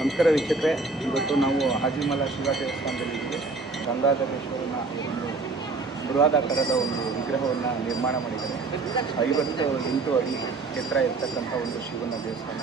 ನಮಸ್ಕಾರ ವೀಕ್ಷಕರೇ, ಇವತ್ತು ನಾವು ಆಜಿಮಲ ಶಿವ ದೇವಸ್ಥಾನದಲ್ಲಿದ್ದೀವಿ. ಗಂಗಾಧರೇಶ್ವರನ ಒಂದು ಬೃಹದಾಕಾರದ ಒಂದು ವಿಗ್ರಹವನ್ನು ನಿರ್ಮಾಣ ಮಾಡಿದ್ದಾರೆ. 58 ಅಡಿ ಎತ್ತರ ಇರ್ತಕ್ಕಂಥ ಒಂದು ಶಿವನ ದೇವಸ್ಥಾನ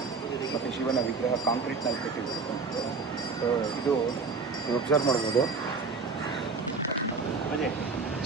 ಮತ್ತು ಶಿವನ ವಿಗ್ರಹ ಕಾಂಕ್ರೀಟ್ನಲ್ಲಿ ಕಟ್ಟಿರ್ತಕ್ಕಂಥದ್ದು. ಸೊ ಇದು ಒಬ್ಸರ್ವ್ ಮಾಡ್ಬೋದು,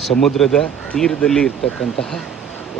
ಸಮುದ್ರದ ತೀರದಲ್ಲಿ ಇರ್ತಕ್ಕಂತಹ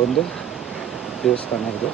ಒಂದು ದೇವಸ್ಥಾನ ಇದು.